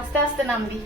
আস্তে আস্তে নামবি।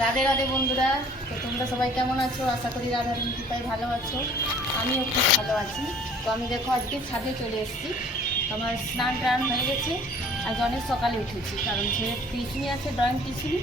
রাধে রাধে বন্ধুরা, তো তোমরা সবাই কেমন আছো? আশা করি রাধার কৃপায় ভালো আছো। আমিও খুব ভালো আছি। তো আমি দেখো আজকে ছাদে চলে এসেছি। আমার স্নান টান হয়ে গেছে। আজ অনেক সকালে উঠেছি, কারণ ছেলের টিউশনি আছে, ড্রয়িং টিউশনি।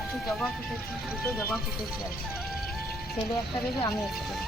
আজকে জবা ফুটেছি, দুটো জবা ফুটেছি আছে। ছেলে একটা দেবে, আমি একটা দেবো।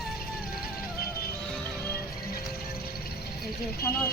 এই যে এখানেও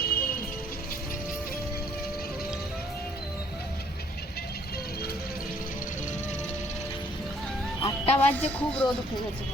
8টা বাজছে, খুব রোদ উঠে গেছে।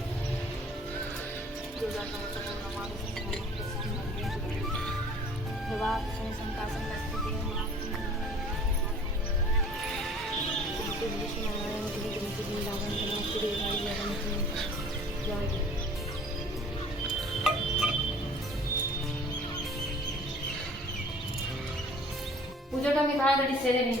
পুজোটা আমি তাড়াতাড়ি সেরে নিই।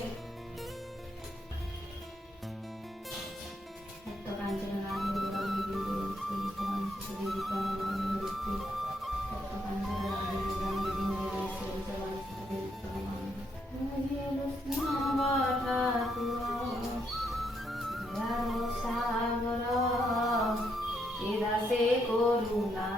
করুণা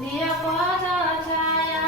দিয়া পদা ছায়া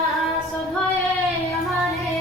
শুধয়ে আমারে,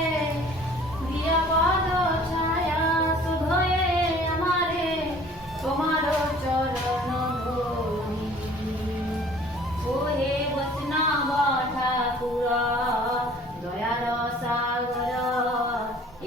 দিয়া পদ ছায়া শুধয়ে আমারে, তোমার চরণ ধরি। ওহে বৈষ্ণব ঠাকুর দয়ার সাগর,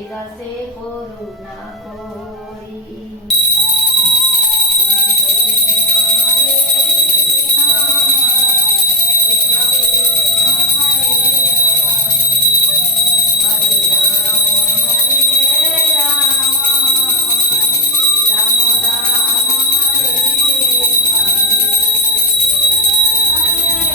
এ দাসে করুণা করি।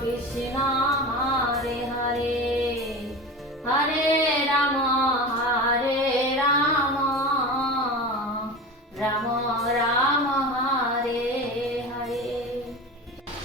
Krishna Hare Hare, Hare Rama Hare Rama, Rama Rama Hare Hare।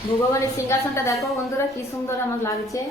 ভগবানের সিংহাসনটা দেখো বন্ধুরা, কি সুন্দর আমার লাগছে।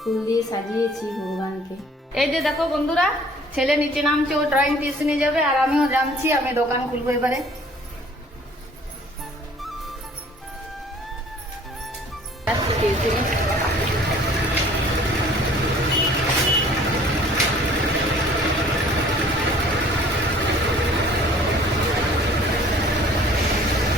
ফুল দিয়ে সাজিয়েছি ভগবানকে। এই যে দেখো বন্ধুরা, ছেলে নিচে নামছে, ও ড্রয়িং টিউশনে যাবে, আর আমিও নামছি, আমি দোকান খুলবো এবারে।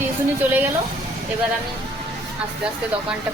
টিউশনি চলে গেল, এবার আমি আস্তে আস্তে দোকানটা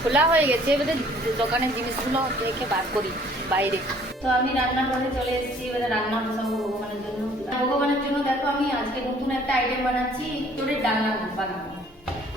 খোলা হয়ে গেছে। এবারে দোকানের জিনিসগুলো রেখে বার করি বাইরে। তো আমি রান্নাঘরে চলে এসেছি, এবারে রান্না বসাবো ভগবানের জন্য। ভগবানের জন্য দেখো আমি আজকে নতুন একটা আইটেম বানাচ্ছি, ইঁচড়ের ডালনা বানাবো।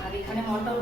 আর এখানে মটর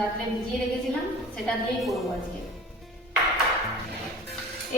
রাত্রে ভিজিয়ে রেখেছিলাম, সেটা দিয়েই করবো আজকে।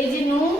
এই যে নুন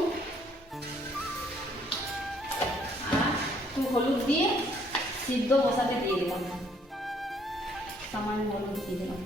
আর একটু হলুদ দিয়ে সিদ্ধ বসাতে দিয়ে দিলাম, সামান্য হলুদ দিয়ে দিলাম,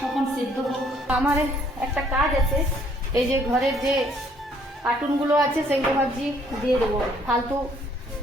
তখন সিদ্ধ হোক। আমার একটা কাজ আছে, এই যে ঘরের যে কার্টুনগুলো আছে সেগুলো ভাবছি দিয়ে দেবো। ফালতু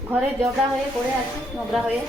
ঘরে জগা হয়ে পড়ে আছে, নোংরা হয়ে।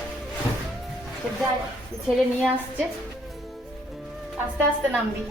যাই, ছেলে নিয়ে আসছে, আস্তে আস্তে নামবি।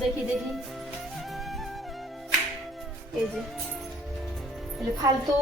দেখি দেখি, এই যে ফালতু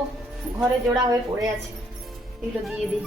ঘরে জোড়া হয়ে পড়ে আছে, এগুলো দিয়ে দিই।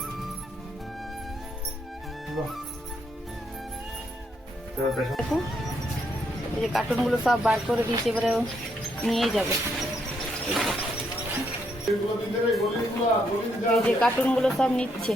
দেখো এই যে কার্টুনগুলো সব বার করে দিয়েছে, এবারে নিয়ে যাবে। এই যে কার্টুনগুলো সব নিচ্ছে,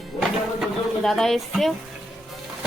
দাদা এসছে,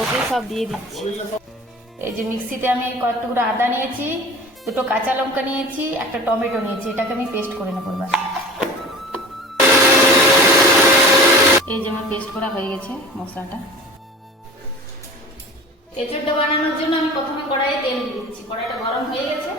ওকে সব দিয়ে দিচ্ছি। এই যে মিক্সিতে আমি কয়েকটুকু আদা নিয়েছি, দুটো কাঁচা লঙ্কা নিয়েছি, একটা টমেটো নিয়েছি, এটাকে আমি পেস্ট করে নেবো এবার। এই যে আমার পেস্ট করা হয়ে গেছে মশলাটা। এঁচড়টা বানানোর জন্য আমি প্রথমে কড়াইয়ে তেল দিচ্ছি, কড়াইটা গরম হয়ে গেছে,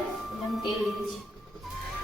আমি তেল দিচ্ছি,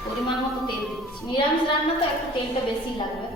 পরিমাণ মতো তেল দিচ্ছি। নিরামিষ রান্না তো একটু তেলটা বেশি লাগবে।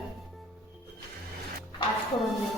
পাঁচফোড়ন দেব,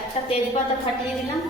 একটা তেজপাতা ফাটিয়ে দিলাম,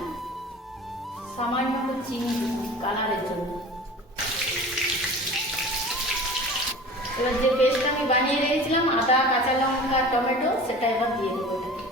সামান্য একটু চিনি কালারের জন্য। এবার যে পেস্টটা আমি বানিয়ে রেখেছিলাম আদা, কাঁচা লঙ্কা, টমেটো, সেটা এবার দিয়ে দেবো এটাকে।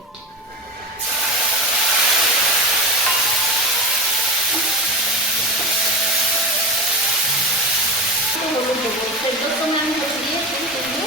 হলুদ দেবো, সেদ্ধর সময় আমি হলুদ দিয়েছি, কিন্তু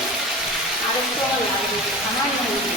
আর একটু আমার লাগবে, সামান্য হলুদ।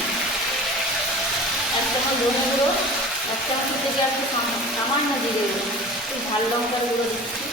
এক চামচ ধনে গুঁড়ো, এক চামচ থেকে একটু সামান্য জিরে গুঁড়ো, একটু ঝাল লঙ্কার গুঁড়ো দিচ্ছি,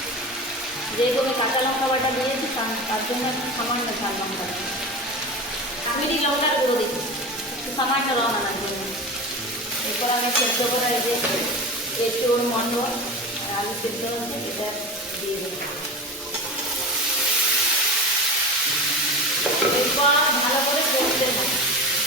যেহেতু আমি কাঁচা লঙ্কা বাটা দিয়েছি তার জন্য একটু সামান্য ঝাল লঙ্কা, কাশ্মীরি লঙ্কার গুঁড়ো দিচ্ছি একটু সামান্য রং আনার জন্য। এরপর আমি সেদ্ধ করা যে এঁচোড়, মটর আর আলু সেদ্ধ হচ্ছে এটা দিয়ে দেবো। এরপর ভালো করে কষতে হবে,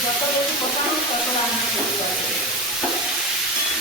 যত বেশি কষানো তত রান্না করতে হবে।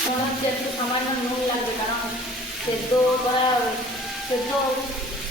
মনে হচ্ছে একটু সামান্য নুন লাগবে, কারণ সেদ্ধ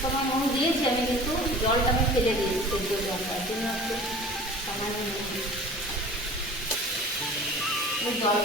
সময় নুন দিয়েছি আমি, কিন্তু জলটা আমি ফেলে দিয়েছি সেদ্ধ জলটা, তার জন্য একটু সামান্য নুন জল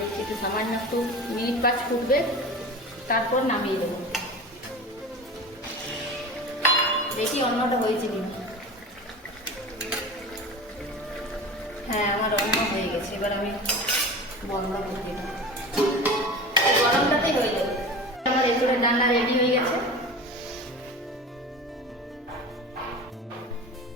দিচ্ছি, একটু সামান্য একটু মিনিট 5 ফুটবে, তারপর নামিয়ে দেবো। দেখি অন্যটা হয়েছে কিনা। হ্যাঁ, আমার অন্য হয়ে গেছে, এবার আমি বন্ধ করে দিলাম, গরমটাতেই হয়ে যাবে। আমার এঁচোড়ের রান্না রেডি হয়ে গেছে।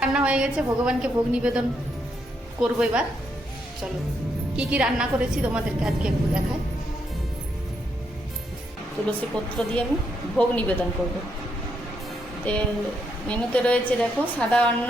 রান্না হয়ে গেছে, ভগবানকে ভোগ নিবেদন করবো এবার। চলো কি কি রান্না করেছি তোমাদেরকে আজকে একটু দেখাই। তুলসী পত্র দিয়ে আমি ভোগ নিবেদন করব। তো মেনুতে রয়েছে দেখো, সাদা অন্ন,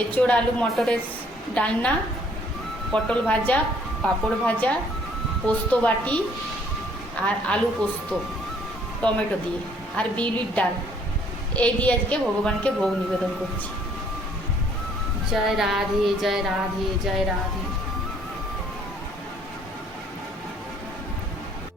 এঁচোড় আলু মটরের ডালনা, পটল ভাজা, পাঁপড় ভাজা, পোস্ত বাটি আর আলু পোস্ত টমেটো দিয়ে, আর বিউলির ডাল। এই দিয়ে আজকে ভগবানকে ভোগ নিবেদন করছি। জয় রাধে, জয় রাধে, জয় রাধে।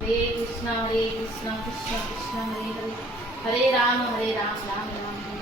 হরে কৃষ্ণ, কৃষ্ণ কৃষ্ণ হরে হরে, হরে রাম, রাম রাম হরে।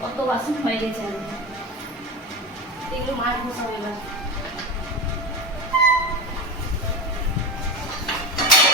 কত বাসন হয়ে গেছে, এগুলো মাছ বসাবো এবার।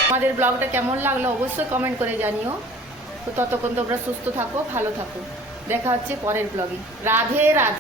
আমাদের ব্লগটা কেমন লাগলো অবশ্যই কমেন্ট করে জানিও। তো ততক্ষণ তোমরা সুস্থ থাকো, ভালো থাকো, দেখা হচ্ছে পরের ব্লগে। রাধে রাধে।